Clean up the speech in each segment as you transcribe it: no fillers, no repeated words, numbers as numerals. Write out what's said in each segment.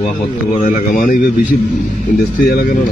ওয়া কত বড় এলাকা মানে বেশি ইন্ডাস্ট্রি এলাকা না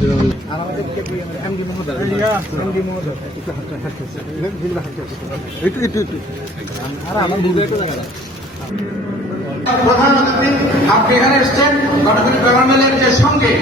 প্রধান অতিথি আপনি এখানে এসছেন গণতন্ত্র গভর্নমেন্টের যে সঙ্গে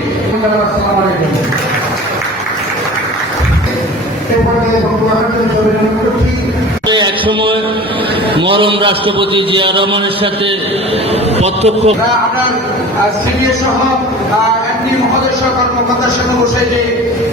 একসময় মরম রাষ্ট্রপতি জিয়া রহমানের সাথে প্রত্যক্ষ আপনার সিডিএ সহ এমপি মহোদয় সহ কর্মকর্তার সঙ্গে বসে যে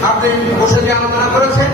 আপনি বসে যে আলোচনা করেছেন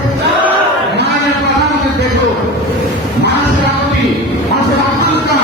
মাননীয় প্রধানমন্ত্রী দেখুন মানুষের আকুতি মানুষের আকাঙ্ক্ষা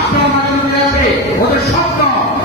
আপনার মাধ্যমে আছে ওদের স্বপ্ন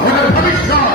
ওদের ভবিষ্যৎ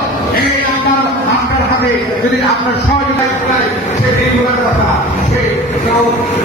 এই আপনার হাতে যদি আপনার সহযোগিতা করায় সে দিনগুলোর কথা সে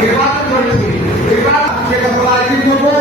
নির্বাচন করেছি নির্বাচন যেটা বলা একদিন করবো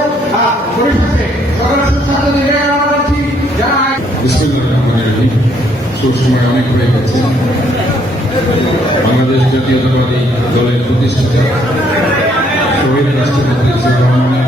ভবিষ্যতে সকল সুস্বাস্থ্য দিকে আমরা বলছি যারা সবসময় অনেক হয়ে গেছে বাংলাদেশ জাতীয়তাবাদী দলের প্রতিষ্ঠাতা শহীদ রাষ্ট্রপতি জিয়া রহমানের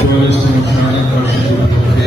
44তম শাহাদাত বার্ষিকী উপলক্ষে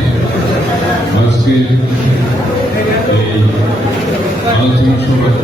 আজকের এই আলোচনা সভায়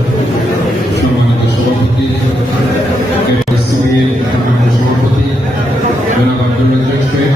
সম্মানিত সভাপতি সভাপতি জনাব আব্দুল রাজ্জাক সাহেব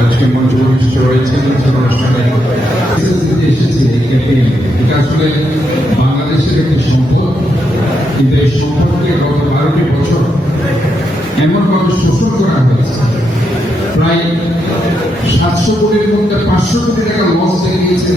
আজকে মঞ্চ উপবিষ্ট রয়েছেন অনুষ্ঠানে এসেছে এটা আসলে বাংলাদেশের একটি সম্পদ কিন্তু এই সম্পদকে গত 12টি বছর এমনভাবে শোষণ করা হয়েছে প্রায় 700 কোটির মধ্যে 500 কোটি টাকা লস হয়ে গিয়েছে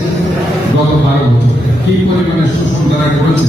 গত 12 বছরে কি পরিমাণে শোষণ তারা করেছে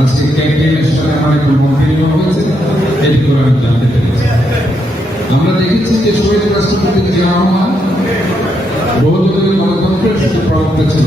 আজকে ক্যান্টিনের সাথে আমার একটু মন্তব্য হয়েছে এটি করে আমি জানতে পেরেছি। আমরা দেখেছি যে শহীদ রাষ্ট্রপতি জিয়া রহমান বহুদলীয় গণতন্ত্রের সাথে প্রবক্তা ছিল।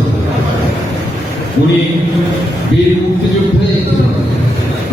উনি বীর মুক্তিযোদ্ধাই ছিলেন,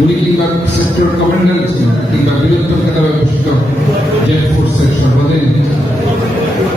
উনি কিংবা সেক্টর কমান্ডার ছিলেন কিংবা বীরত্ব খেতাবে ভূষিত জেট ফোর্সের সর্বাধিক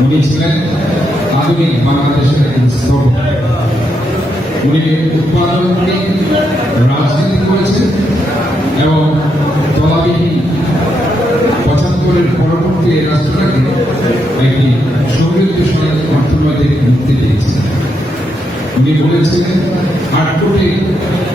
উনি ছিলেন আধুনিক বাংলাদেশের একজন স্থপতি। উনি উৎপাদনকে রাজনীতি করেছেন এবং তলাবিহীন 75-এর পরবর্তী রাষ্ট্রটাকে একটি সমৃদ্ধশালী অর্থনৈতিক মুক্তি দিয়েছে। উনি বলেছিলেন 8 কোটি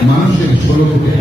মানুষের 16 কোটি,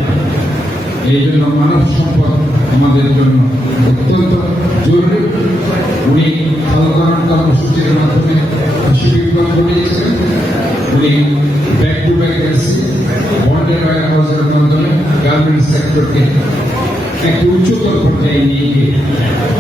এই জন্য মানব সম্পদ আমাদের জন্য অত্যন্ত জরুরি। উনি সাধারণ কর্মসূচির মাধ্যমে শিবির করিয়েছিলেন। উনি ব্যাক টু ব্যাক বন্ডের হাউসের মাধ্যমে গার্মেন্ট সেক্টরকে একটি উচ্চতর পর্যায়ে নিয়ে গিয়ে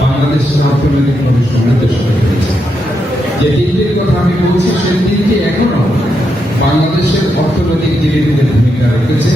বাংলাদেশের অর্থনৈতিকভাবে সমৃদ্ধশালী হয়েছে। যে দিনটির কথা আমি বলছি সেই দিনটি এখনো বাংলাদেশের অর্থনৈতিক জীবনীতে ভূমিকা রেখেছে।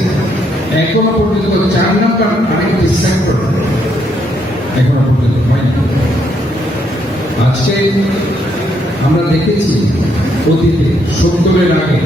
এখনো পর্যন্ত 4 নম্বর আরেকটি সেক্টর এখনো পর্যন্ত হয়নি। আজকে আমরা দেখেছি অতীতে 70-এর আগে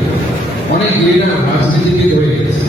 অনেক লিডার রাজনীতিবিদ হয়ে গেছে,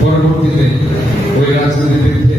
পরবর্তীতে ওই রাজনীতিবিদকে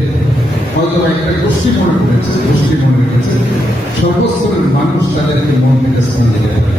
হয়তো একটা গোষ্ঠী মনে রেখেছে সর্বস্তরের মানুষ তাদেরকে মন থেকে স্থান দিতে পারে।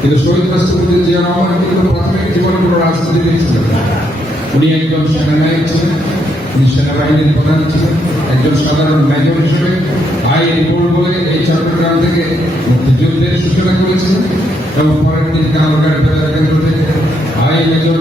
কিন্তু শহীদ রাষ্ট্রপতি জিয়া রহমান কিন্তু প্রাথমিক জীবনে কোনো রাজনীতিবিদ ছিলেন না। উনি একজন সেনানায়ক ছিলেন, উনি সেনাবাহিনীর প্রধান ছিলেন, একজন সাধারণ মেজর হিসেবে আই রিপোর্ট বলে এই চট্টগ্রাম থেকে মুক্তিযুদ্ধের সূচনা করেছিলেন এবং পরের দিন কালকার বেতার কেন্দ্র থেকে I major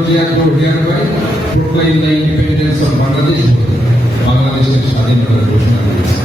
proclaim the independence of Bangladesh, বাংলাদেশের স্বাধীনতার ঘোষণা করেছে।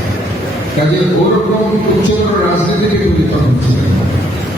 কাজে ওরকম উচ্চতর রাজনীতিকে পরিচালনা ছিলেন,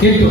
কিন্তু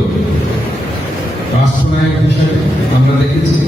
রাষ্ট্রনায়ক হিসেবে আমরা দেখেছি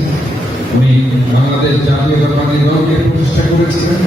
উনি বাংলাদেশ জাতীয়তাবাদী দলকে প্রতিষ্ঠা করেছিলেন।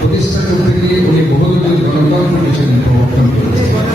প্রতিষ্ঠা করতে গিয়ে উনি বহুদলীয় গণতন্ত্রকে সেদিন প্রবর্তন করেছিলেন।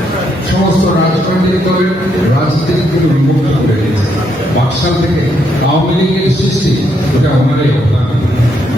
সমস্ত রাজনৈতিক দলের রাজনীতিগুলো বিমুক্ত করে দিয়েছে। বাকশাল থেকে আওয়ামী লীগের সৃষ্টি ওটা ওনারাই অবদান।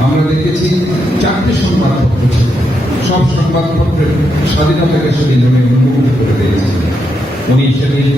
আমরা দেখেছি 4টি সংবাদপত্র ছিল, সব সংবাদপত্রের স্বাধীনতাকে সেদিন উনি উন্মুক্ত করে দিয়েছিলেন। উনি সেদিন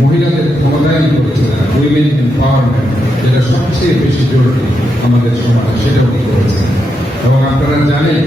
মহিলাদের ক্ষমতায়ন করেছিলেন, উইমেন এম্পাওয়ারমেন্ট, যেটা সবচেয়ে বেশি জরুরি আমাদের সমাজে, সেটা উনি করেছেন। এবং আপনারা জানেন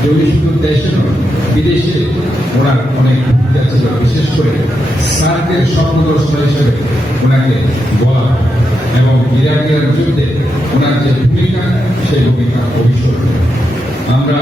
যে উনি শুধু দেশে নয় বিদেশে ওনার অনেক ভূমিকা ছিল, বিশেষ করে সার্কের স্বপ্নদ্রষ্টা হিসেবে ওনাকে বলা এবং ইরাকের যুদ্ধে ওনার যে ভূমিকা সেই ভূমিকা ভবিষ্যৎ আমরা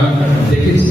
দেখেছি।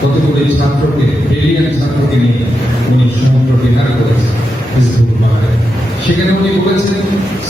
কতগুলি ছাত্রকে, বিলিয়ন ছাত্রকে নিয়ে উনি সমুদ্র বিহার করেছেন। সেখানে উনি বলেছেন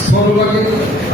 স্থলভাগে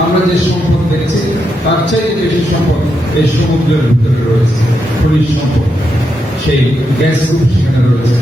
আমরা যে সম্পদ দেখছি তার চাইতে বেশি সম্পদ এই সমুদ্রের ভিতরে রয়েছে, খনিজ সম্পদ, সেই গ্যাস গ্রুপ সেখানে রয়েছে,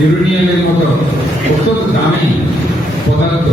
ইউরেনিয়ামের মতো অত্যন্ত দামি পদার্থ,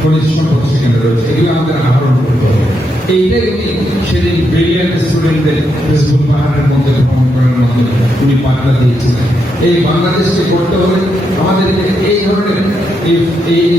খনিজ সম্পদ সেখানে রয়েছে। এগুলো আমাদের আহরণ করতে হবে। এইটাই উনি সেদিন ব্রিলিয়ান্ট স্টুডেন্টদের ফেসবুক পাহাড়ের মধ্যে ভ্রমণ করার মাধ্যমে উনি বার্তা দিয়েছিলেন। এই বাংলাদেশকে করতে হলে আমাদের এই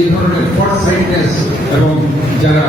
ধরনের ফরসাইটনেস এবং যারা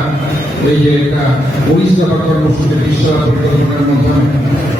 এই যে একটা 19 দফা কর্মসূচি বিশ্বরা পরিকল্পনার মাধ্যমে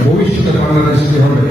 ভবিষ্যতে বাংলাদেশকে হবে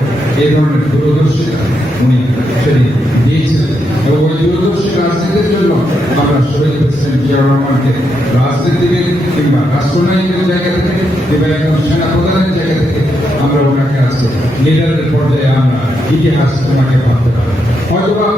এই ধরনের দূরদর্শিতা উনি সেদিন দিয়েছিলেন। এবং ওই দূরদর্শী রাজনীতির জন্য আমরা শহীদ প্রেসিডেন্ট জিয়াউর রহমানকে রাজনীতিবিদ কিংবা রাষ্ট্রনায়কের জায়গা থেকে কিংবা একজন সেনাপ্রধানের জায়গা থেকে আমরা ওনাকে আজকে লিডারের পর্যায়ে আমরা ইতিহাস ওনাকে ভাবতে পারি। হয়তোবা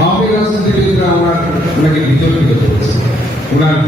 আওয়ামী রাজনীতিবিদরা ওনাকে বিতর্কিত করেছে, ওনার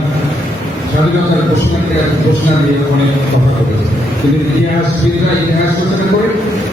স্বাধীনতার ঘোষণা দিয়ে অনেক কথা বলেছে, কিন্তু ইতিহাসবিদরা ইতিহাস রচনা করে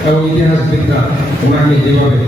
এবং ইতিহাসবিদরা ওনাকে যেভাবে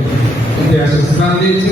ইতিহাসে স্থান দিয়েছে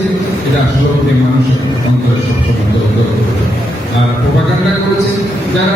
এটা আসলে মানুষের অন্তরে সবসময় দগ্ধ করেছে। আর প্রোপাগান্ডা করেছে যারা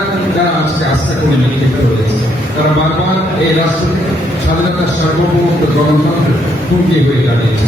আজকে আস্থা করে নিক্ষেপ করেছে, তারা বারবার এই রাষ্ট্রের স্বাধীনতার সার্বভৌমত্ব গণতন্ত্রের হুমকি হয়ে দাঁড়িয়েছে।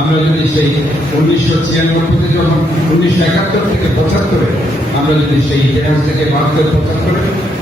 আমরা যদি সেই 1996 যখন 1971 থেকে 75 আমরা যদি সেই ইতিহাস থেকে 72-75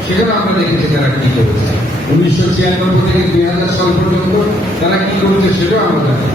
সেখানে আমরা দেখেছি তারা কি করেছে। 1996 থেকে 2000 সাল পর্যন্ত তারা কি করেছে সেটাও আমরা জানি।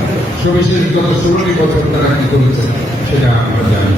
সর্বশেষ গত 16 বছর তারা কি করেছে সেটা আমরা জানি।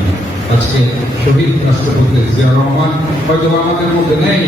আজকে শহীদ রাষ্ট্রপতি জিয়াউর রহমান হয়তো আমাদের মধ্যে নেই,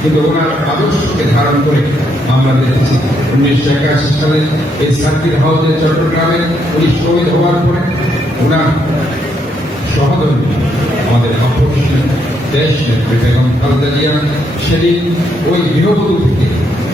কিন্তু ওনার আদর্শকে ধারণ করে আমরা দেখেছি 1981 সালে এই সার্কিট হাউসে চট্টগ্রামে উনি শহীদ হওয়ার পরে ওনার সহধর্মী আমাদের অপরিসীম দেশ নেত্রী বেগম খালেদা জিয়া সেদিন ওই গৃহবধূ থেকে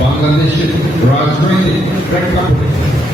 বাংলাদেশের রাজনৈতিক প্রেক্ষাপটে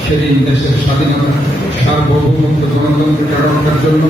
সেদিন দেশের স্বাধীনতা সার্বভৌমত্ব গণতন্ত্রকে রক্ষার জন্য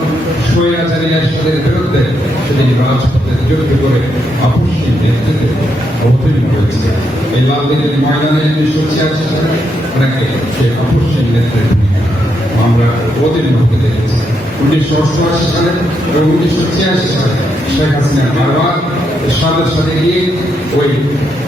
স্বৈরাচারী এরশাদের বিরুদ্ধে সেদিন রাজপথে যুদ্ধ করে আপসীন নেতৃত্বে অবতীর্ণ হয়েছে। এই লালদিনের ময়দানে 1986 সালে ওনাকে সেই আপসীন নেতৃত্ব আমরা অবতীর্ণ হতে দেখেছি। 1988 সালে এবং 1986 সালে শেখ হাসিনা বারবার সাদের সাথে গিয়ে ওই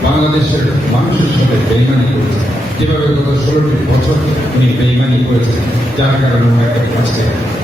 বাংলাদেশের মানুষের সাথে বেইমানি করেছে, যেভাবে গত 16টি বছর উনি বেইমানি করেছেন, যার কারণে ওনাকে আজকে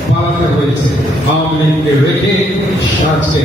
পালাতে হয়েছে। আওয়ামী লীগকে রেখে আজকে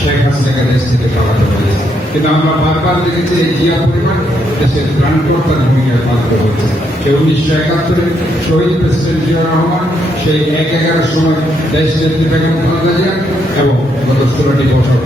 শেখ হাসিনাকে দেশ থেকে পালাতে হয়েছে। কিন্তু আমরা বারবার দেখেছি এই জিয়া পরিবার দেশের ত্রাণকর্তার ভূমিকায় পালিত হয়েছে। সেই 1971 শহীদ প্রেসিডেন্ট জিয়াউর রহমান, সেই 1/11 সময় দেশ নেত্রী বেগম খালেদা জিয়া এবং গত 16টি বছর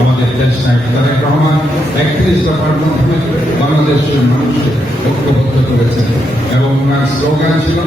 আমাদের দেশ নায়ক তারেক রহমান 31 দফার মাধ্যমে বাংলাদেশের মানুষকে ঐক্যবদ্ধ করেছেন। এবং ওনার স্লোগান ছিল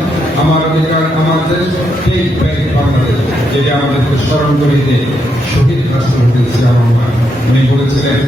আমার অধিকার আমার দেশ, টেক ব্যাক বাংলাদেশ, যেটা আমাদেরকে স্মরণ করিয়ে দিয়ে শহীদ রাষ্ট্রপতি জিয়াউর রহমান উনি বলেছিলেন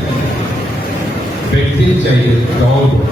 ব্যক্তির চাইতে দল বড়,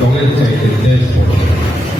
দলের চাইতে দেশ বড়,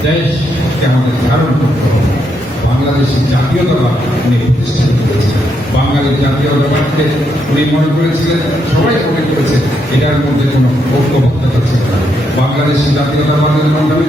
দেশকে আমাদের ধারণ করতে হবে। বাংলাদেশের জাতীয়তাবাদ উনি প্রতিষ্ঠিত করেছিলেন। বাঙালির জাতীয়তাবাদকে উনি মনে করেছিলেন, সবাই মনে করেছে এটার মধ্যে কোনো ঐক্যবদ্ধতা ছিল না। বাংলাদেশের জাতীয়তাবাদের মাধ্যমে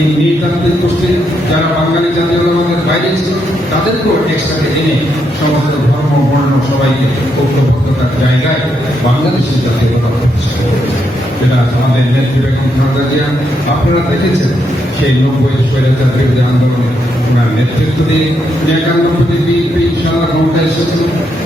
এই নৃতান্ত্রিক গোষ্ঠী যারা বাঙালি জাতীয়তাবাদের বাইরে ছিল তাদেরকেও একসাথে এনে সমস্ত ধর্ম বর্ণ সবাইকে ঐক্যবদ্ধতার জায়গায় বাংলাদেশের জাতীয়তাবাদ প্রতিষ্ঠা করেছে। যেটা আমাদের নেত্রী বেগম খালেদা জিয়া আপনারা দেখেছেন সেই 90 স্বৈরাচার বিরোধী আন্দোলনে ওনার নেতৃত্ব দিয়ে 91 বিএনপি ইনশাআল্লাহ ক্ষমতায় এসেছিল।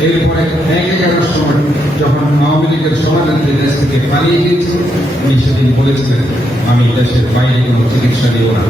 এরপরে 1/11 সময় যখন আওয়ামী লীগের সভানেত্রী দেশ থেকে পালিয়ে গিয়েছিল উনি সেদিন বলেছিলেন আমি দেশের বাইরে কোনো চিকিৎসা দিব না,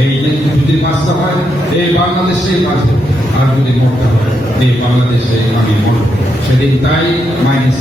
এই যদি বাঁচতে হয় এই বাংলাদেশেই বাঁচব, আর যদি মরতে হয় এই বাংলাদেশে আমি মরব। সেদিন তাই মাইনাস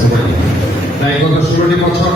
সবাই। তাই গত 16টি বছর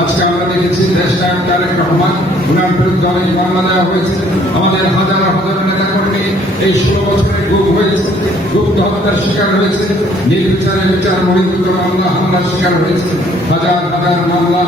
আজকে আমরা দেখেছি দেশ নায়ক তারেক রহমান ওনার বিরুদ্ধে অনেক মামলা দেওয়া হয়েছে। আমাদের হাজার হাজার নেতাকর্মী এই 16 বছরে গুম হয়েছে, গুপ্ত হত্যার শিকার হয়েছে, নির্বিচারে বিচার বহির্ভূত মামলা হামলার শিকার হয়েছে। হাজার হাজার মামলা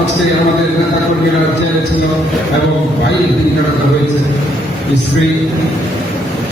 আজকে আমাদের নেতাকর্মীরা জেলে ছিল এবং বাইরে দিন কাটাতে হয়েছে। স্ত্রী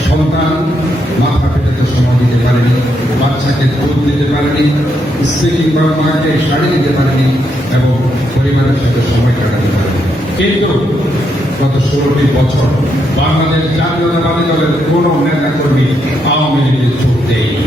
সন্তান মাথা পেটাতে সময় দিতে পারেনি, বাচ্চাকে দুধ দিতে পারেনি, স্ত্রী কিংবা মাকে শাড়ি দিতে পারেনি এবং পরিবারের সাথে সময় কাটাতে পারেনি। কিন্তু গত 16টি বছর বাংলাদেশ জাতীয়তাবাদী দলের কোন নেতা কর্মী আওয়ামী লীগের চোখ দেয়নি।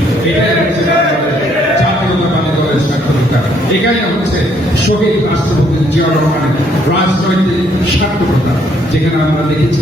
এটাই হচ্ছে শহীদ রাষ্ট্রপতি জিয়া রহমানের রাজনৈতিক সার্থকতা, যেখানে আমরা দেখেছি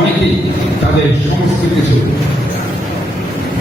অনেকেই তাদের সমস্ত কিছু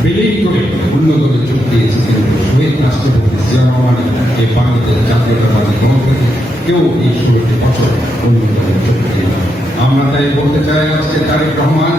বিলীন করে অন্য দলে যোগ দিয়েছে, কিন্তু শহীদ রাষ্ট্রপতি জিয়া রহমানের এই বাংলাদেশ জাতীয়তাবাদী দল থেকে কেউ এই 16টি বছর অন্য দলে যোগ দিয়ে না। আমরা তাই বলতে চাই, আজকে তারেক রহমান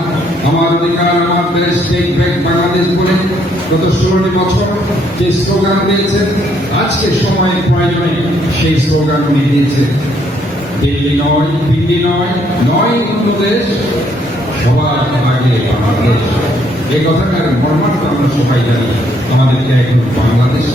আমার অধিকার আমার দেশ, টেক ব্যাক বাংলাদেশ বলে গত 16টি বছর যে স্লোগান দিয়েছেন, আজকে সময়ের প্রয়োজনে সেই স্লোগান উনি দিয়েছেন, দিল্লি নয়, দিল্লি নয়, নয় অন্য দেশ, সবার আগে বাংলাদেশ। এই কথাটার মর্মার্থ আমরা সবাই জানি, আমাদেরকে এখন বাংলাদেশ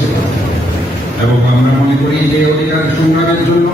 এবং আমরা মনে করি যে অধিকার সংগ্রামের জন্য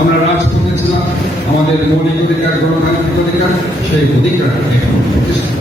আমরা রাজপথে ছিলাম, আমাদের মৌলিক অধিকার, গণতান্ত্রিক অধিকার, সেই অধিকার এখন প্রতিষ্ঠিত।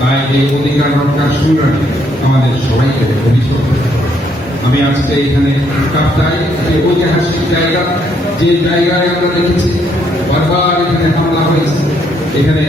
তাই এই অধিকার রক্ষার সংগ্রামে আমাদের সবাইকে অভিযোগ। আমি আজকে এখানে কাপ্তাই, যে ঐতিহাসিক জায়গা, যে জায়গায় আমরা দেখেছি বারবার এখানে হামলা হয়েছে, এখানে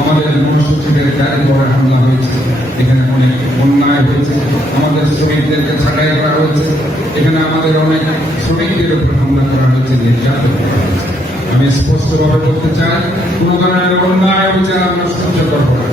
আমাদের মহাসচিবের গাড়ি করে হামলা হয়েছে, এখানে অনেক অন্যায় হয়েছে, আমাদের শ্রমিকদেরকে ছাঁটাই করা হয়েছে, এখানে আমাদের অনেক শ্রমিকদের উপর হামলা করা হয়েছে, নির্যাতন করা হয়েছে। আমি স্পষ্টভাবে বলতে চাই, কোন ধরনের অন্যায় বিচার আমরা সহ্য করব না।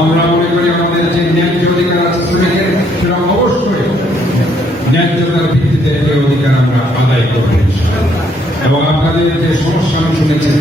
আমরা মনে করি আমাদের যে ন্যায্য অধিকার আছে শ্রমিকের, সেটা অবশ্যই ন্যায্যতার ভিত্তিতে এই অধিকার আমরা আদায় করব এবং আপনাদের যে সমস্যা আমি শুনেছি,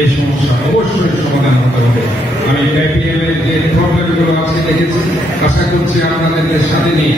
এই সমস্যা অবশ্যই সমাধান হতে হবে। আমি ক্যাপিএম এর যে প্রবলেমগুলো আছে দেখেছি, আশা করছি আপনাদের সাথে নিয়ে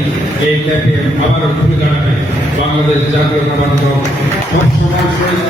এই ক্যাপিএম আবারও ঘুরে দাঁড়াবে। বাংলাদেশ জাতীয়তাবাদী দল সবসময় শহীদ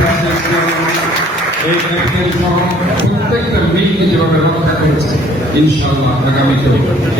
এই ক্যাপিএম সহ প্রত্যেকটা মিলকে যেভাবে রক্ষা করেছে, ইনশাআল্লাহ আগামীতে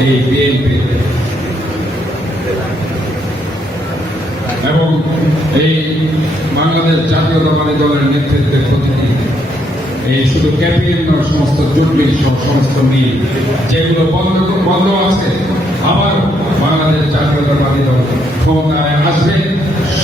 এই বিএনপি এবং এই বাংলাদেশ জাতীয়তাবাদী দলের নেতৃত্বের প্রতিনিধি, এই শুধু ক্যাপিএম নয়, সমস্ত জোটমিল সহ সমস্ত মিল যেগুলো বন্ধ আছে, আবার বাংলাদেশ জাতীয়তাবাদী দল ক্ষমতায় আসবে,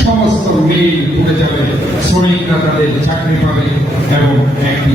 সমস্ত মিল উঠে যাবে, শ্রমিকরা তাদের চাকরি পাবে এবং একটি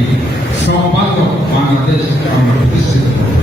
শ্রমবান্ধব বাংলাদেশ আমরা প্রতিষ্ঠিত করব।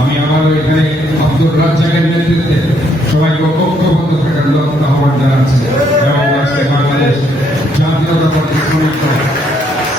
আমি আবার এখানে আব্দুর রাজ্জাকের নেতৃত্বে সবাইকে ঐক্যবদ্ধ থাকার লক্ষ্য আহ্বান জানাচ্ছি এবং আজকে বাংলাদেশ জাতীয়তাবাদী শ্রমিক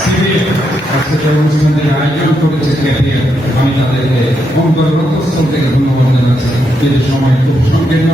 শিবির আজকে যে অনুষ্ঠানের আয়োজন করেছে ক্যাপিএম, আমি তাদেরকে অন্তরস্থল থেকে ধন্যবাদ জানাচ্ছি। যে সময় খুব সংকীর্ণ,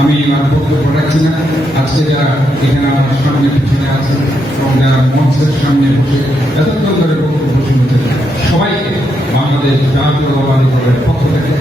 আমি আর বক্তব্য রাখছি না। আজকে যারা এখানে আমার সামনে পিছনে আছে এবং যারা মঞ্চের সামনে বসে এতক্ষণ ধরে বক্তব্য শুনছেন, সবাইকে বাংলাদেশ জাতীয়তাবাদী দলের পক্ষ থেকে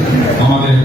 আমাদের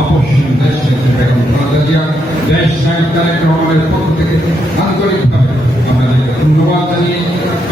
অপসীম দেশ নেত্রী বেগম খালেদা জিয়া, দেশ নায়ক তারেক রহমানের পক্ষ থেকে আন্তরিকভাবে আপনাদেরকে ধন্যবাদ জানিয়ে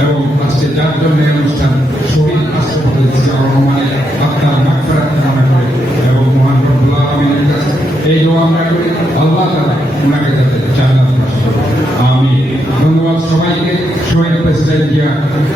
এবং আজকে যার জন্য অনুষ্ঠান শহীদ রাষ্ট্রপতি জিয়া রহমানের আত্মার মাগফিরাত কামনা করে এবং মহান রব্বুল আলামিনের কাছে এই দোয়া আমরা করি, আল্লাহ তাআলা ওনাকে যাতে জান্নাত দান করেন। আমি ধন্যবাদ সবাইকে। শহীদ প্রেসিডেন্ট জিয়া,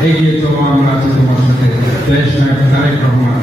এগিয়ে চলো, আমরা আছি তোমার সাথে। দেশ নায়ক তারেক রহমান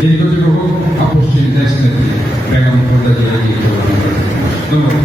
দীর্ঘজীবী হোক, আপসহীন দেশ নেত্রী বেগম খালেদা জিয়া, এগিয়ে চলো। ধন্যবাদ।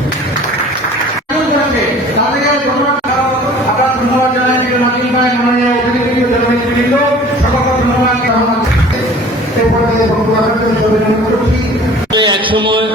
একসময়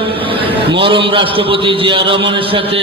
মরম রাষ্ট্রপতি জিয়া রহমানের সাথে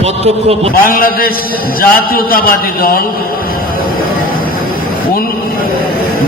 প্রত্যক্ষ বাংলাদেশ জাতীয়তাবাদী দল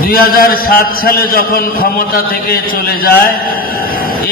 2007 সালে যখন ক্ষমতা থেকে চলে যায়,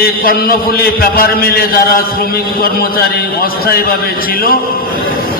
এই কর্ণফুলী পেপার মিলে যারা শ্রমিক কর্মচারী অস্থায়ীভাবে ছিল,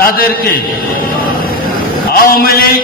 তাদেরকে আওয়ামী লীগ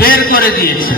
বের করে দিয়েছে।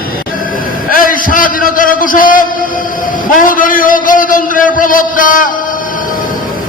এই স্বাধীনতার ঘোষক, বহুদলীয় গণতন্ত্রের প্রবক্তা,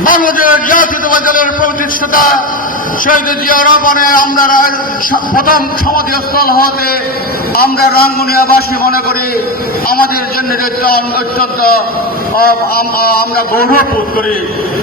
বাংলাদেশ জাতীয়তাবাদী দলের প্রতিষ্ঠাতা শহীদ জিয়া রহমানের আমরা প্রথম সমাধিস্থল হতে আমরা রাঙ্গুনিয়াবাসী মনে করি আমাদের জন্য অত্যন্ত আমরা গৌরববোধ করি।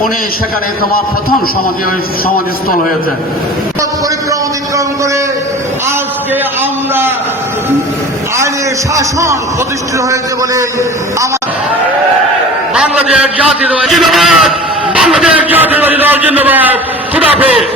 উনি সেখানে তোমার প্রথম সমাধিস্থল হয়েছে। পরিক্রম অতিক্রম করে আজকে আমরা আইনের শাসন প্রতিষ্ঠিত হয়েছে বলে আমার বাংলাদেশ জাতীয়তাবাদী জিন্দাবাদ, বাংলাদেশ জাতীয়তাবাদী দল জিন্দাবাদ। খুদা হাফেজ।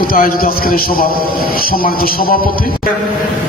দায়িত্বতে আয়োজিত আজকের এই সভা সম্মানিত সভাপতি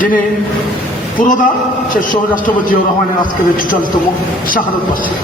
যিনি পুরোদা সেই শহীদ রাষ্ট্রপতি জিয়াউর রহমানের আজকের এই ৪৪তম শাহাদত বার্ষিকী।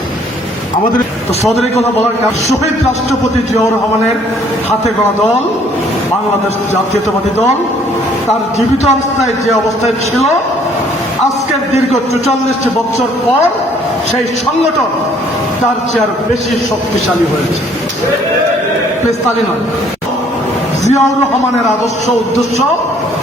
আমাদের তো সদরের কথা বলার কারণ শহীদ রাষ্ট্রপতি জিয়াউর রহমানের হাতে গড়া দল বাংলাদেশ জাতীয়তাবাদী দল তার জীবিত অবস্থায় যে অবস্থায় ছিল, আজকের দীর্ঘ ৪৪ বছর পর সেই সংগঠন তার চেয়ে বেশি শক্তিশালী হয়েছে। প্লিজ তালি নয়, জিয়াউর রহমানের আদর্শ উদ্দেশ্য,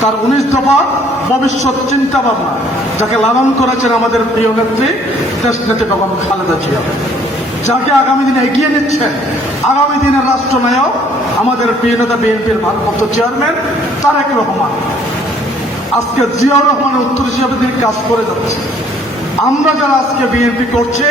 তার ১৯ দফা ভবিষ্যৎ চিন্তা ভাবনা, যাকে লালন করেছেন আমাদের প্রিয় নেত্রী দেশনেত্রী বেগম খালেদা জিয়া, যাকে আগামী দিনে এগিয়ে নিচ্ছেন আগামী দিনের রাষ্ট্রনায়ক আমাদের প্রিয় নেতা বিএনপির ভারপ্রাপ্ত চেয়ারম্যান তারেক রহমান। আজকে জিয়াউর রহমানের উত্তর হিসাবে তিনি কাজ করে যাচ্ছে। আমরা যারা আজকে বিএনপি করছে,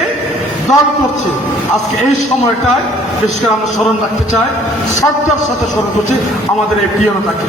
দল করছে, আজকে এই সময়টায় বিশেষ করে আমরা স্মরণ রাখতে চাই, শ্রদ্ধার সাথে স্মরণ করছি আমাদের এই প্রিয় নেতাকে।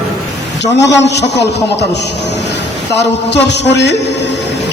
জনগণ সকল ক্ষমতার উৎস, তার উত্তরসূরি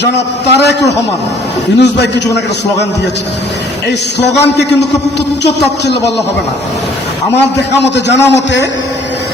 জনাব তারেক রহমান ইউনূস ভাই কিছুক্ষণ একটা স্লোগান দিয়েছে। এই স্লোগানকে কিন্তু খুব তুচ্ছ তাচ্ছিল্য বললে হবে না। আমার দেখা মতে, জানা মতে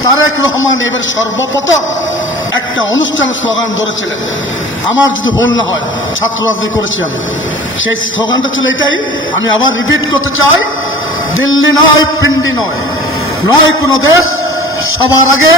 তারেক রহমান এবার সর্বপ্রথম একটা অনুষ্ঠানে স্লোগান ধরেছিলেন, আমার যদি ভুল না হয়, ছাত্র রাজনীতি করেছি আমি। সেই স্লোগানটা ছিল এটাই, আমি আবার রিপিট করতে চাই, দিল্লি নয় পিন্ডি নয়, নয় কোনো দেশ সবার আগে।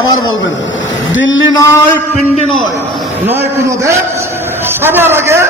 আবার বলবেন, দিল্লি নয় পিন্ডি নয়, নয় কোনো দেশ সবার আগে।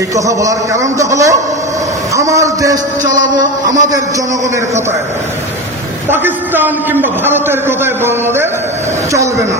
এই কথা বলার কারণটা হলো, আমার দেশ চালাবো আমাদের জনগণের কথায়, পাকিস্তান কিংবা ভারতের কথায় বাংলাদেশ চলবে না।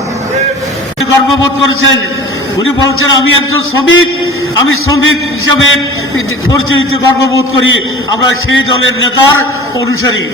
গর্ববোধ করেছেন, উনি বলছেন আমি একজন শ্রমিক, আমি শ্রমিক হিসাবে পরিচয়িত গর্ববোধ করি, আমরা সেই দলের নেতার অনুসারী।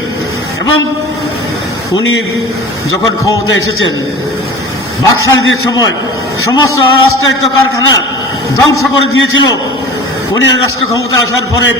এবং উনি যখন ক্ষমতায় এসেছেন, বাকশালীদের সময় সমস্ত রাষ্ট্রায়ত্ত কারখানা ধ্বংস করে দিয়েছিল। উনি রাষ্ট্র ক্ষমতা আসার পরে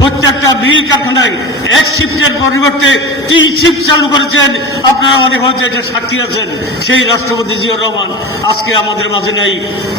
প্রত্যেকটা মিল কারখানায় এক শিফটের পরিবর্তে 3 শিফট চালু করেছেন। আপনারা মনে হচ্ছে এটা সাক্ষী আছেন, সেই রাষ্ট্রপতি জিয়াউর রহমান আজকে আমাদের মাঝে নেই,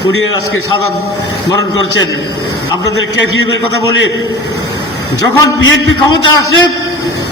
উনি আজকে শাহাদাত বরণ করছেন। আপনাদের কেপিএম এর কথা বলি, যখন বিএনপি ক্ষমতা আসে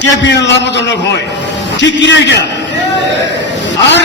কেপিএম লাভজনক হয়, ঠিক কিনা এটা? আর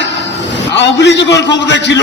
আওয়ামী লীগ যখন ক্ষমতায় ছিল,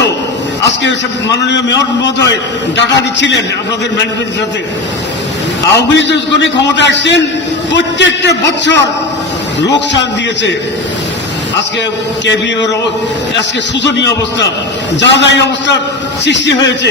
আজকে মাননীয় মেয়র মহোদয় ডাটা দিচ্ছিলেন আপনাদের ম্যানেজমেন্টের সাথে, আওয়ামী লীগ যখন ক্ষমতা আসছেন প্রত্যেকটা বছর লোকসান দিয়েছে। আজকে কেবিএম এর আজকে শোচনীয় অবস্থা, যা এই অবস্থার সৃষ্টি হয়েছে,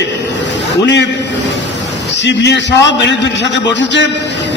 উনি সিবিএ সহ ম্যানেজমেন্টের সাথে বসেছেন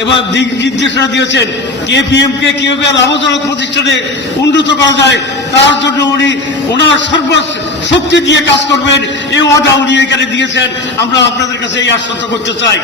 এবং দিক নির্দেশনা দিয়েছেন কেপিএম কে কিভাবে লাভজনক প্রতিষ্ঠানে উন্নত করা যায়, তার জন্য উনি ওনার সর্বশক্তি দিয়ে কাজ করবেন, এই ওয়াদা উনি এখানে দিয়েছেন। আমরা আপনাদের কাছে এই আশ্বস্ত করতে চাই,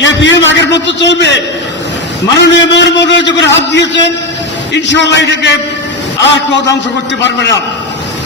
কেপিএম আগের মতো চলবে। মাননীয় মেয়র মহোদয় যখন হাত দিয়েছেন, ইনশাআল্লাহ এটাকে আর কেউ ধ্বংস করতে পারবে না।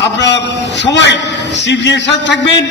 আপনারা সবাই সিবিএর সাথে থাকবেন,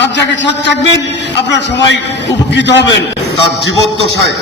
রাজ্জাকের সাথে থাকবেন, আপনারা সবাই উপকৃত হবেন। তার জীবদ্দশায়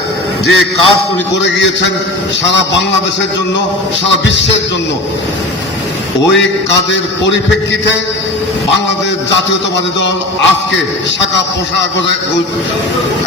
যে কাজ উনি করে গিয়েছেন সারা বাংলাদেশের জন্য, সারা বিশ্বের জন্য, ওই কাজের পরিপ্রেক্ষিতে বাংলাদেশ জাতীয়তাবাদী দল আজকে শাখা পোশাক করে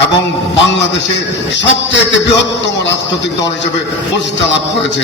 এবং বাংলাদেশে সবচেয়ে বৃহত্তম রাজনৈতিক দল হিসেবে প্রতিষ্ঠা লাভ করেছে।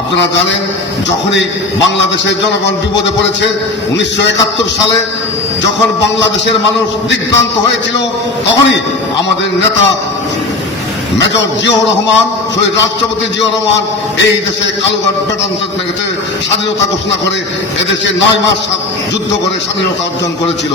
আপনারা জানেন, যখনই বাংলাদেশের জনগণ বিপদে পড়েছে 1971 সালে, যখন বাংলাদেশের মানুষ দিগ্ভ্রান্ত হয়েছিল, তখনই আমাদের নেতা মেজর জিয়াউর রহমান, শহীদ রাষ্ট্রপতি জিয়াউর রহমান এই দেশে কালুঘাট ব্যাটালিয়ন থেকে স্বাধীনতা ঘোষণা করে এদেশে 9 মাস যুদ্ধ করে স্বাধীনতা অর্জন করেছিল।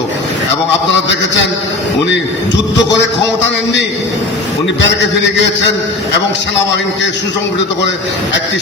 এবং আপনারা দেখেছেন, উনি যুদ্ধ করে ক্ষমতা নেননি, উনি ব্যারাকে ফিরে গিয়েছেন এবং সেনাবাহিনীকে সুসংগঠিত করে একটি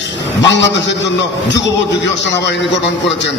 বাংলাদেশের জন্য যুগোপযোগী সেনাবাহিনী গঠন করেছেন।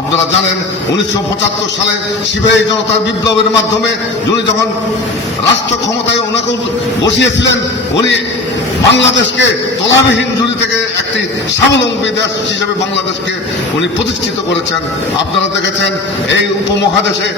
আপনারা জানেন 1975 সালে সিপাহী জনতার বিপ্লবের মাধ্যমে উনি যখন রাষ্ট্র ক্ষমতায় ওনাকে বসিয়েছিলেন, উনি বাংলাদেশকে তলাবিহীন ঝুড়ি থেকে একটি স্বাবলম্বী দেশ হিসেবে বাংলাদেশকে উনি প্রতিষ্ঠিত করেছেন। আপনারা দেখেছেন এই উপমহাদেশে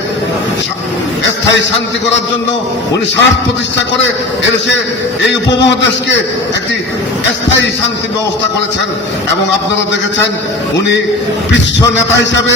স্থায়ী শান্তি করার জন্য উনি সাহস প্রতিষ্ঠা করে এদেশে এই উপমহাদেশকে একটি স্থায়ী শান্তি ব্যবস্থা করেছেন। এবং আপনারা দেখেছেন উনি বিশ্ব নেতা হিসাবে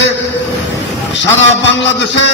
সারা বাংলাদেশে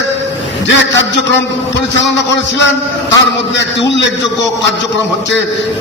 যে কার্যক্রম পরিচালনা করেছিলেন তার মধ্যে একটি উল্লেখযোগ্য কার্যক্রম হচ্ছে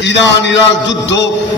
ইরান ইরাক যুদ্ধ।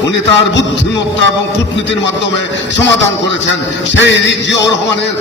উনি তার বুদ্ধিমত্তা এবং কূটনীতির মাধ্যমে সমাধান করেছেন। সেই জিয়াউর রহমানের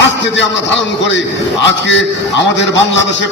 রাজনীতি আমরা ধারণ করি। আজকে আমাদের বাংলাদেশে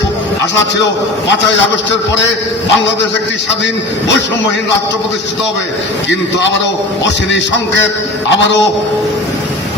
আশা ছিল 5ই আগস্টের পরে বাংলাদেশ একটি স্বাধীন বৈষম্যহীন রাষ্ট্র প্রতিষ্ঠিত হবে, কিন্তু আবারও অশনি সংকেত, আবারও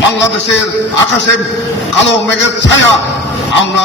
বাংলাদেশের আকাশে কালো মেঘের ছায়া। আমরা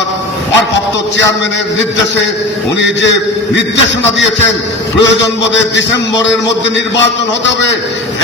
ভারপ্রাপ্ত চেয়ারম্যানের নির্দেশে উনি যে নির্দেশনা দিয়েছেন প্রয়োজন বোধে ডিসেম্বরের মধ্যে নির্বাচন হতে হবে।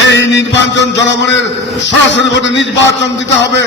এই নির্বাচন জনগণের সরাসরি ভোটে নির্বাচন দিতে হবে।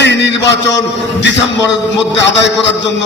এই নির্বাচন ডিসেম্বরের মধ্যে আদায় করার জন্য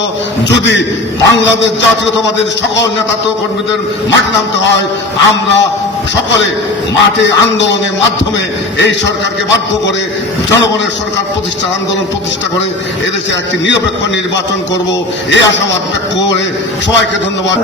যদি বাংলাদেশ জাতীয়তাবাদের সকল নেতা কর্মীদের মাঠে নামতে হয়, আমরা সকলে মাঠে আন্দোলনের মাধ্যমে এই সরকারকে বাধ্য করে জনগণের সরকার প্রতিষ্ঠার আন্দোলন প্রতিষ্ঠা করে এদেশে একটি নিরপেক্ষ নির্বাচন করব, এই আশাবাদ ব্যক্ত করে সবাইকে ধন্যবাদ।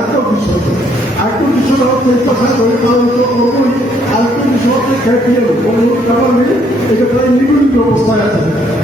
অবস্থায় আছে,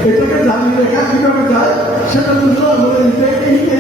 এটাকে জানিয়ে রেখা কিভাবে যায় সেটা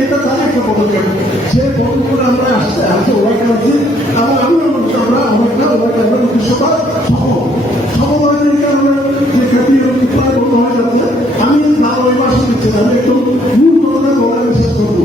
এটা তার একটা পদক্ষেপ। সে পদক্ষেপ আমরা আসছে ওরা কাছে এবং আমিও আমরা অনেকটা ওরা কাছে উদ্দেশ্যতা সফল হয়েছে। আমরা যে খেপিয়ে প্রায় বন্ধ হয়ে যাচ্ছে, আমি না ওই মাসে দিচ্ছি না, আমি একটু মূল ধরনের বলার বিশ্বাস করবো।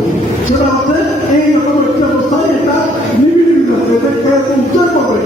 সেটা হচ্ছে এই রকম একটা অবস্থায় এটা নিবিড় যাচ্ছে, এটা উচ্চার করবে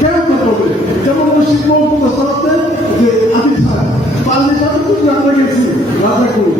কেউ করবে। যেমন শিল্প উপস্থা হচ্ছে যে আমি ছাড়া পাল্লি সাথে তুমি আমরা গেছি রাজা করি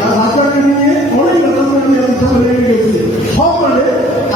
রাজাকে নিয়ে অনেক নেতা আমি লেগে গেছি। সব মানে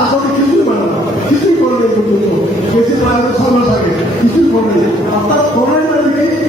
আসলে কিছুই মানে না, কিছুই করে নেই পর্যন্ত গেছি প্রায় 6 মাস আগে, কিছুই করে নেই। অর্থাৎ করেন না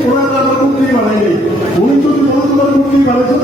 ওরা আমার মূর্তি বানাই নেই। উনি যদি বলো তোমার মূর্তি বানাইছো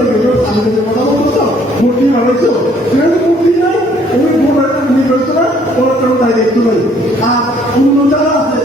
আমি যদি কথা বলতো তো মূর্তি বানাইছো, সেখানে মূর্তি নাই, উনি উনি করেছো না, ওরা কেন তাই দেখতে পাই। আর অন্য যারা আছে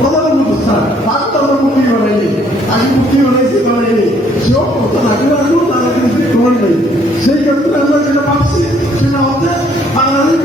প্রধানমন্ত্রী স্যার তার তো আমরা মূর্তি বানাই নেই, আগে মূর্তি বানাইছি বানাই নেই, সেও কথা লাগবে আসবো তারা কিন্তু গ্রহণ নেই। সেই ক্ষেত্রে আমরা যেটা ভাবছি সেটা হচ্ছে বাংলাদেশ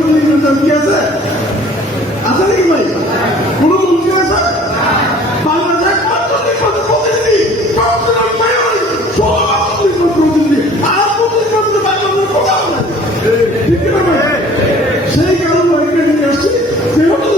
কি আছে আছে নাকি ভাই? কোন মন্ত্রী আছে? বাংলাদেশ প্রতিনিধি সেই কারণে ওইটা নিয়ে আসছি। যেহেতু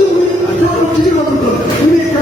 ঠিকই কথা উনি একটা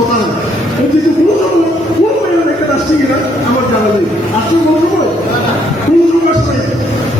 কথা না, কিন্তু কোন মেয়ের একটা আসছে কিনা আমার জানা নেই। আসছে কোন সময় কোন সময় আসছে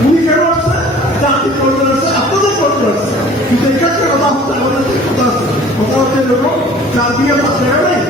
উনি কেন আসছে? জাতি পর্যায়ে আসছে, আপনাদের পর্যায়ে আসছে। কিন্তু এখানে কথা হচ্ছে আমাদের কথা আছে, কথা হচ্ছে এরকম চার দিয়ে 5 টাকা নেই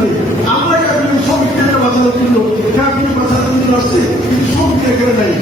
নেই। আমরা সব একটা বাজার তুললো বাজার তুলে আসছি, কিন্তু সব এখানে নেই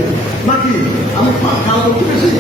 নাকি আমি খাওয়া করতে গেছি।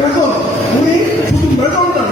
বেতন উনি শুধু বেতনটা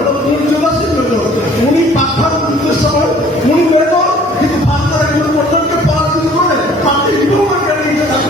উনি পাখার উদ্দেশ্য সময় উনি বেতন কিন্তু পাখার পর্যন্ত পাওয়া শুরু করে পাখি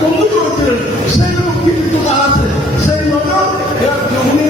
বন্ধু করেছিলেন। সেই লোক কিন্তু তার আছে, সেই লোক উনি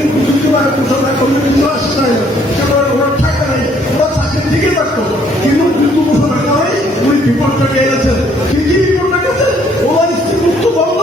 কমিটি আসছে ওরা টাকা নেই, ওরা চাকরি ঠিকই থাকতো, কিন্তু কিন্তু উনি বিপদটাকে এনেছেন। ঠিকই বিপদটা গেছে, ওরা স্ত্রীমুক্ত বন্ধ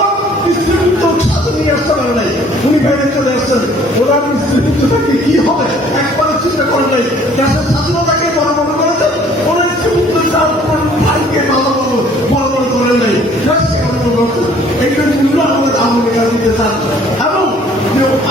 স্ত্রীমুক্ত সাথে নিয়ে আসতে পারে নাই, উনি বাইরে চলে আসছেন। ওরা স্ত্রীমুক্ত থাকলে কি হবে একবারে চিন্তা করে নাই। দেশের স্বাধীনতাকে বড় বড় করেছেন, ওরা স্ত্রীমুক্ত ভাইকে ভালো বড় বড় করেন নাই। এইটা মূল্য আমাদের আন্দোলনে দিতে চান এবং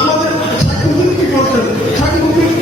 আমাদের সাকিবুদ্দিন কি করছেন? সাকিবুদ্দিন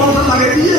কথা লাগিয়ে দিয়ে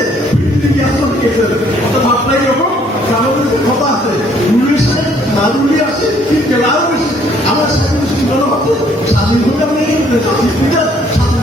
পৃথিবী আসন গেছেন। অত ভাবনাই এরকম আমাদের যে কথা আছে রুলি সাহেব না রুলি আসে কি গেলাও বেশি আমার সাকিবুদ্দিন মনে হচ্ছে স্বাধীন হতে আপনি জাতির পিতা স্বাধীন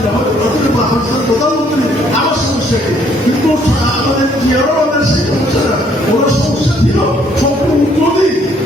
প্রধানমন্ত্রী আমার সমস্যা কি, কিন্তু আমাদের জিয়ারও আমাদের সেই সমস্যা না। ওরা সমস্যা ছিল সম্পূর্ণ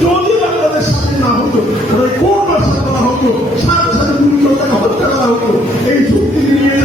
যদি বাংলাদেশ স্বাধীন না হতো, ওরা কোন ভাষা করা হতো, সাথে সাথে হত্যা করা হতো। এই চুক্তি নিয়ে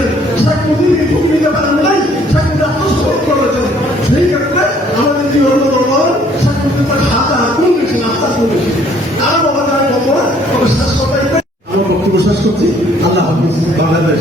সাকিবুদ্দিন এই চুক্তি নিতে পারেন নাই, সাকিবুদ্দিন আত্মসমর্পণ করেছেন। সেই ক্ষেত্রে আমাদের কি হলো দরবার সাকিবুদ্দিন তার হাতে আগুন গেছে, রাস্তা করেছে। আর বলা যায় বলবো তবে শেষ কথাই আমার বক্তব্য শেষ করছি। আল্লাহ হাফিজ। বাংলাদেশ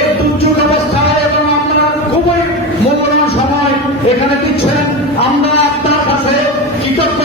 এই দুর্যোগ অবস্থায় এবং আপনারা খুবই মূল্যবান সময় এখানে দিচ্ছেন, আমরা আপনার কাছে কৃতজ্ঞ।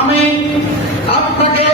আমি আপনাকে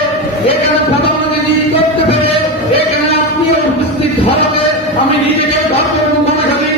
এখানে প্রধানমন্ত্রী করতে পেরে এখানে আপনি উপস্থিত হওয়াতে আমি নিজেকে ধর্ম মনে করি।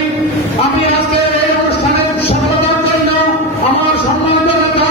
আমি আজকে এই অনুষ্ঠানের সফলতার জন্য আমার সম্মানিত নেতা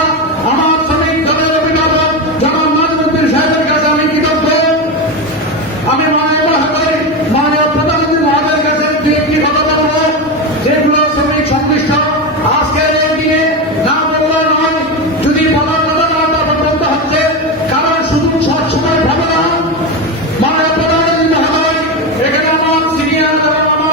আমার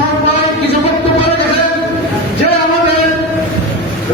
সবাই কিছু বক্তব্য রেখেছেন যে আমাদের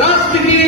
রাজনীতি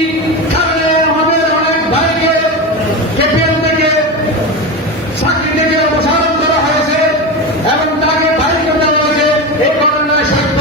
কারণে আমাদের অনেক ভাইকে কেপিএল থেকে চাকরি থেকে অপসারণ করা হয়েছে এবং তাকে বাড়িতে দেওয়া হয়েছে। এই ঘটনায় সত্য।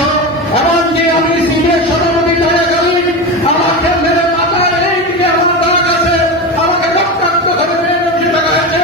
এমনকি আমি সিনিয়র সভাপতি থাকাকালীন আমাকে মেরে মাথায় এই দিকে আমার দাগ আছে, আমাকে রক্তাক্ত করে মেরে টাকা হয়েছে,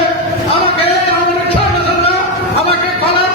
আমাকে আমাদের সর্বসাধারণ আমাকে কলার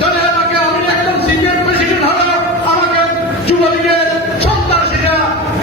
ধরে আমাকে আমি একদম সিনিয়র প্রেসিডেন্ট হলো, আমাকে যুবলীগের সন্ত্রাসীরা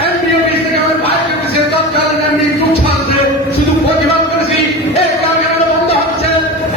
এমপি অফিস থেকে আমার ভাইকে দিচ্ছে, তৎকালীন এমপি চুপ ছাড়ছে, শুধু প্রতিবাদ করেছি। এই কারখানা বন্ধ হচ্ছে,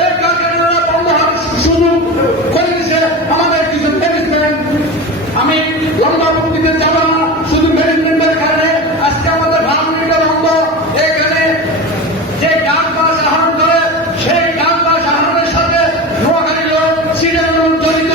এই কারখানা বন্ধ হওয়ার শুরু করে দিচ্ছে আমাদের কিছু ম্যানেজমেন্ট। আমি লম্বা বক্তৃতা যাব না, শুধু ম্যানেজমেন্টের কারণে আজকে আমাদের ভারতীয় বন্ধ। এখানে যে গান বাস আহরণ করে সেই গান বাস আহরণের সাথে নোয়াখালী লোক সিরিয়াল লোক জড়িত।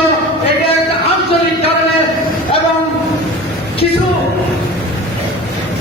এটা একটা আঞ্চলিক কারণে এবং কিছু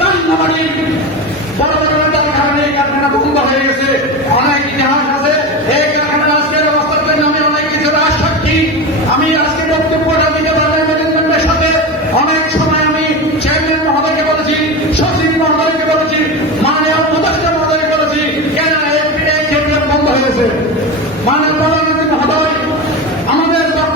রান্নাবাড়ির বড় বড় নেতার কারণে এই কারখানা বন্ধ হয়ে গেছে।